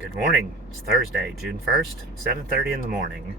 Good morning. It's Thursday, June 1st, 7:30 in the morning.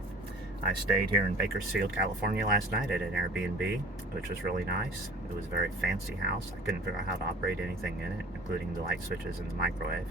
I stayed here in Bakersfield, California last night at an Airbnb, which was really nice. It was a very fancy house. I couldn't figure out how to operate anything in it, including the light switches and the microwave.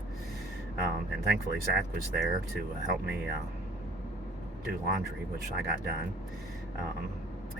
And thankfully, Zach was there to help me do laundry, which I got done.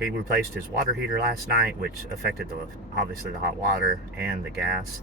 He replaced his water heater last night, which affected obviously the hot water and the gas.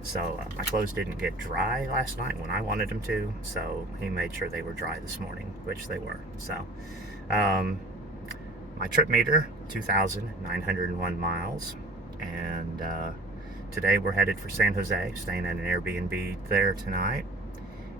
So my clothes didn't get dry last night when I wanted them to, so he made sure they were dry this morning, which they were. So my trip meter, 2,901 miles, and today we're headed for San Jose, staying at an Airbnb there tonight.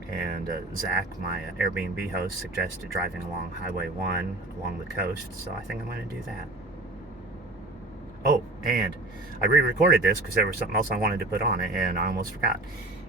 And Zach, my Airbnb host, suggested driving along Highway 1 along the coast, so I think I'm going to do that. Oh, and I re-recorded this because there was something else I wanted to put on it, and I almost forgot.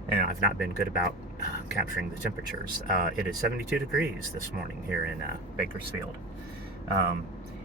And I've not been good about capturing the temperatures. It is 72 degrees this morning here in Bakersfield.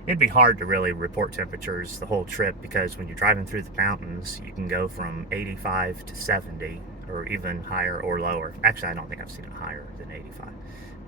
It'd be hard to really report temperatures the whole trip because when you're driving through the mountains, you can go from 85 to 70 or even higher or lower. Actually, I don't think I've seen it higher than 85.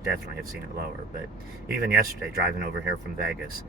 Definitely have seen it lower. But even yesterday, driving over here from Vegas,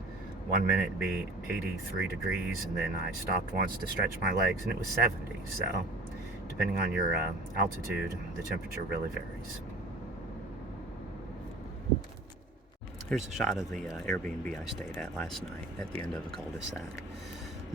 1 minute it'd be 83 degrees, and then I stopped once to stretch my legs, and it was 70. So, depending on your altitude, the temperature really varies. Here's a shot of the Airbnb I stayed at last night at the end of a cul-de-sac.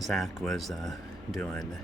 Zach was doing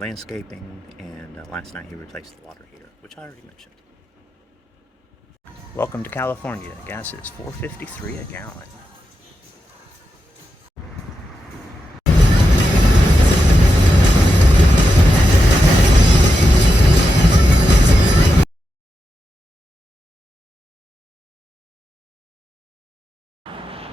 landscaping, and last night he replaced the water heater, which I already mentioned. Welcome to California. Gas is $4.53 a gallon.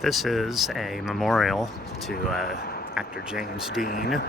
This is a memorial to actor James Dean.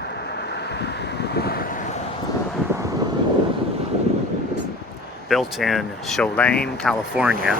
Built in Cholane, California.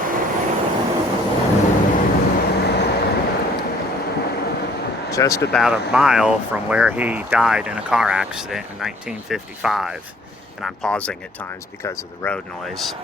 Just about a mile from where he died in a car accident in 1955. And I'm pausing at times because of the road noise.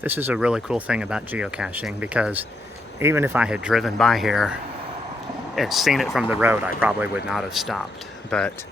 This is a really cool thing about geocaching because even if I had driven by here and seen it from the road, I probably would not have stopped. But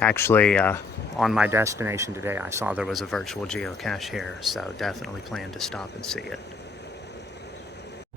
actually, on my destination today, I saw there was a virtual geocache here, so definitely plan to stop and see it.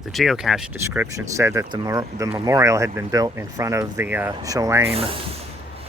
The geocache description said that the memorial had been built in front of the Cholane,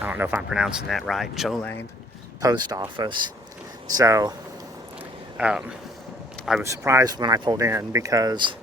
I don't know if I'm pronouncing that right, Cholane post office. So I was surprised when I pulled in because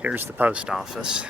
here's the post office.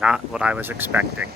Not what I was expecting.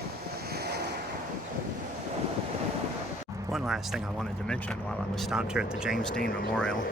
One last thing I wanted to mention while I was stopped here at the James Dean Memorial.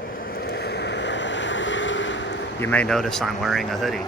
You may notice I'm wearing a hoodie.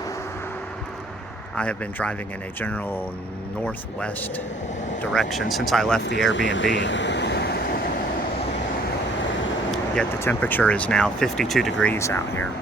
I have been driving in a general northwest direction since I left the Airbnb. Yet the temperature is now 52 degrees out here.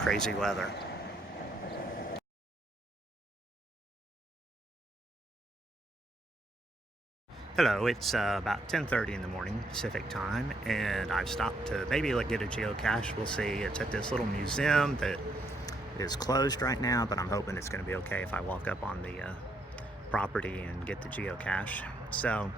Crazy weather. Hello, it's about 10:30 in the morning Pacific time, and I've stopped to maybe get a geocache. We'll see. It's at this little museum that is closed right now, but I'm hoping it's going to be okay if I walk up on the property and get the geocache. So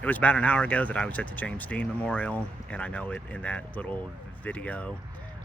it was about an hour ago that I was at the James Dean Memorial, and I know in that little video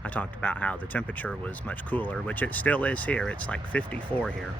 I talked about how the temperature was much cooler, which it still is here. It's like 54 here.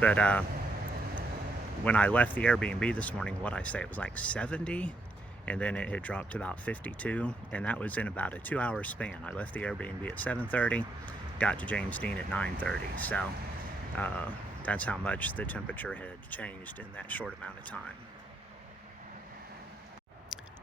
But when I left the Airbnb this morning, what I say, it was like 70, and then it had dropped to about 52, and that was in about a 2-hour span. I left the Airbnb at 7:30, got to James Dean at 9:30. So that's how much the temperature had changed in that short amount of time.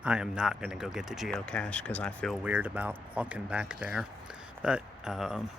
I am not going to go get the geocache because I feel weird about walking back there. But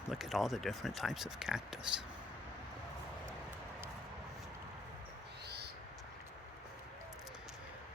look at all the different types of cactus.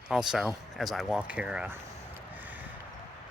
Also, as I walk here,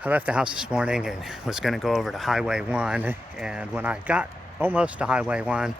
I left the house this morning and was going to go over to Highway 1. And when I got almost to Highway 1,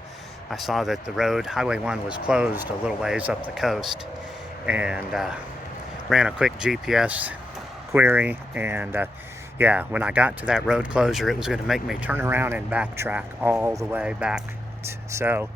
I saw that the road, Highway 1, was closed a little ways up the coast. and ran a quick GPS query, and yeah, when I got to that road closure, it was going to make me turn around and backtrack all the way back. So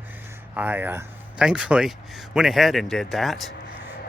I thankfully went ahead and did that.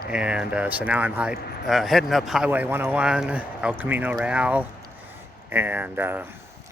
And so now I'm heading up Highway 101, El Camino Real, and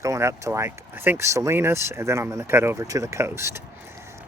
going up to, like, I think Salinas, and then I'm going to cut over to the coast.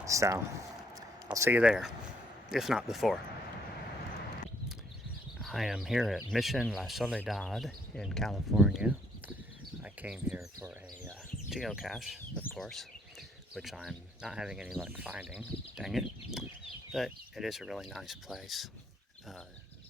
So I'll see you there, if not before. I am here at Mission La Soledad in California. I came here for a geocache, of course, which I'm not having any luck finding, dang it. But it is a really nice place,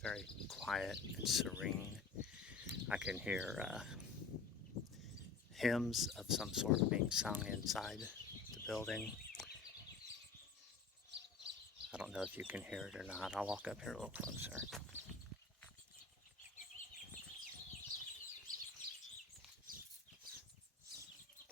very quiet and serene. I can hear hymns of some sort being sung inside the building. I don't know if you can hear it or not. I'll walk up here a little closer.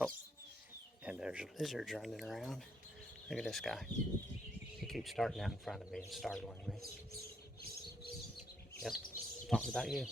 Oh, and there's lizards running around. Look at this guy. He keeps starting out in front of me and startling me. Yep, talking about you.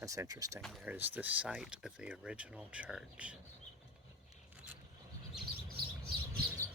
That's interesting. There is the site of the original church,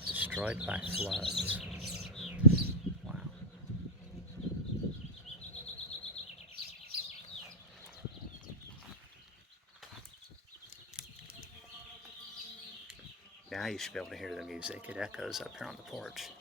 destroyed by floods. Wow. Now you should be able to hear the music. It echoes up here on the porch.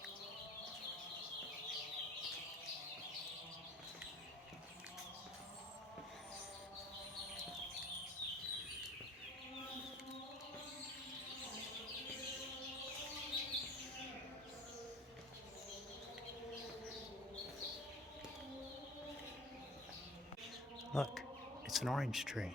Look, it's an orange tree.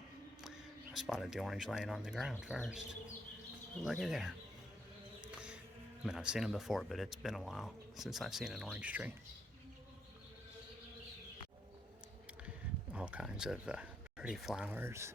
I spotted the orange laying on the ground first. Look at there. I mean, I've seen them before, but it's been a while since I've seen an orange tree. All kinds of pretty flowers.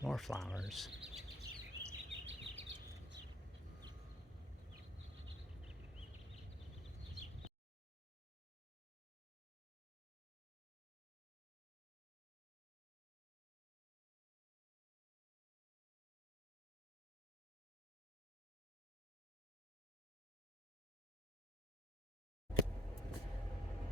More flowers.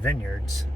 Vineyards.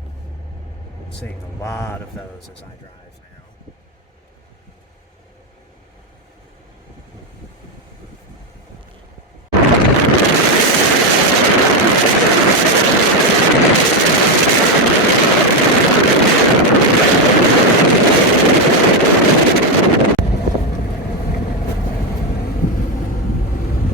Seeing a lot of those as I drive now.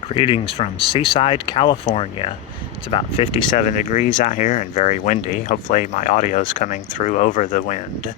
Greetings from Seaside, California. It's about 57 degrees out here and very windy. Hopefully my audio is coming through over the wind.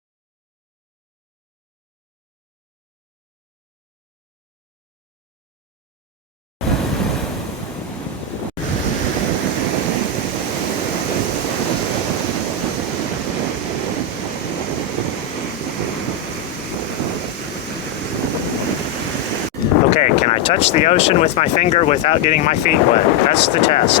Okay, can I touch the ocean with my finger without getting my feet wet? That's the test.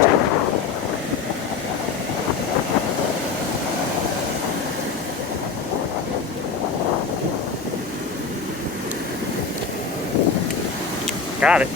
Got it.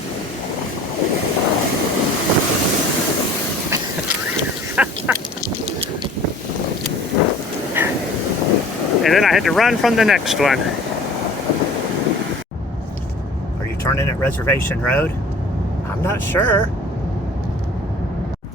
And then I had to run from the next one. Are you turning at Reservation Road? I'm not sure.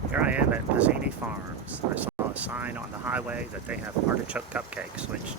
Here I am at Pezzini Farms. I saw a sign on the highway that they have artichoke cupcakes, which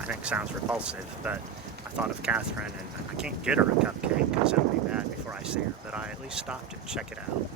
I think sounds repulsive, but I thought of Catherine, and I can't get her a cupcake because it'll be bad before I see her, but I at least stopped to check it out.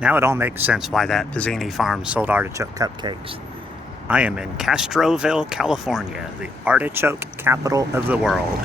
Now it all makes sense why that Pezzini Farm sold artichoke cupcakes. I am in Castroville, California, the artichoke capital of the world,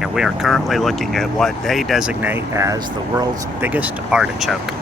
and we are currently looking at what they designate as the world's biggest artichoke.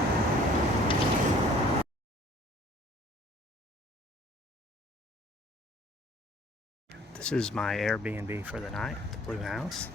This is my Airbnb for the night, the Blue House.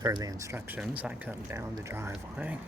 Per the instructions, I come down the driveway,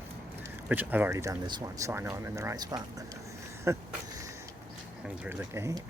which I've already done this once, so I know I'm in the right spot. And through the gate.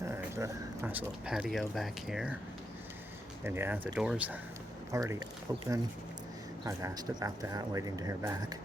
There's a nice little patio back here. And yeah, the door's already open. I've asked about that, waiting to hear back.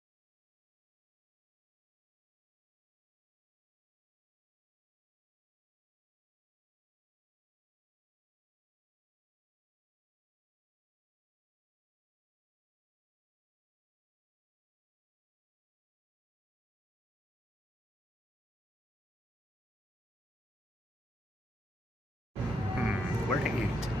Where to eat?